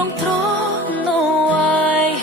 iyong trono ay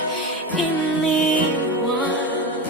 iniwan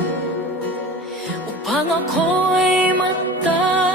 upang ako'y matagpuan.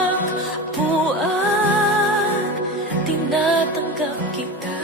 Tinatanggap kita,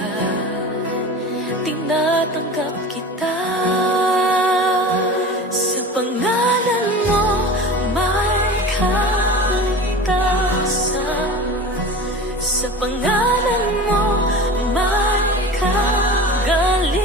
tinatanggap kita. Sa pangalan mo may kaligtasan, sa pangalan mo may kagalingan,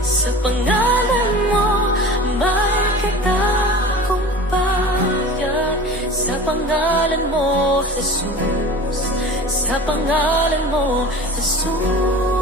sa pangalan mo may katagumpayan, sa pangalan mo, Jesus, sa pangalan mo, Jesus.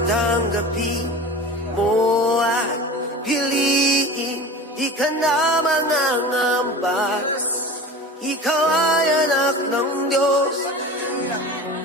Tatanggapin mo at piliin, di ka na mangangamba. Ikaw ay anak ng Diyos.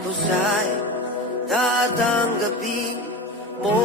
Kusa'y tatanggapin mo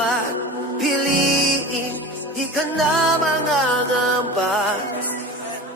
at piliin, di ka na mangangamba.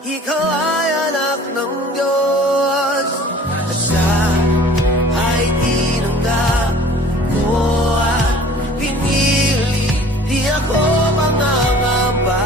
Ikaw ay anak ng Diyos. At siya ay tinanggap ko at pinili, di ako mangangamba.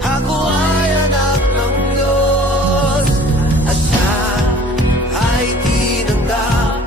Ako ay anak ng Diyos. At siya ay tinanggap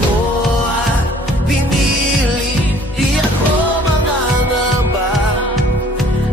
ko at pinili, di ako mangangamba.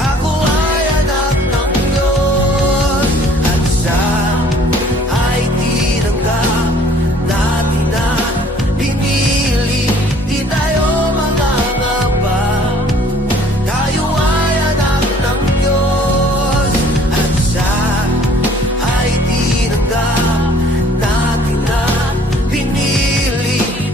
Ako ay anak ng Diyos.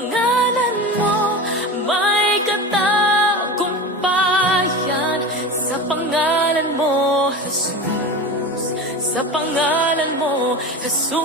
pangalan mo may katagumpayan. Sa pangalan mo, Jesus. Sa pangalan mo, Jesus.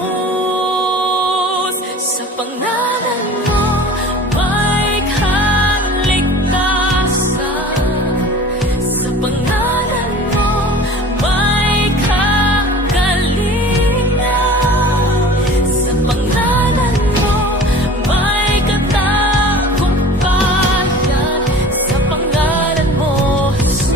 Sa pangalan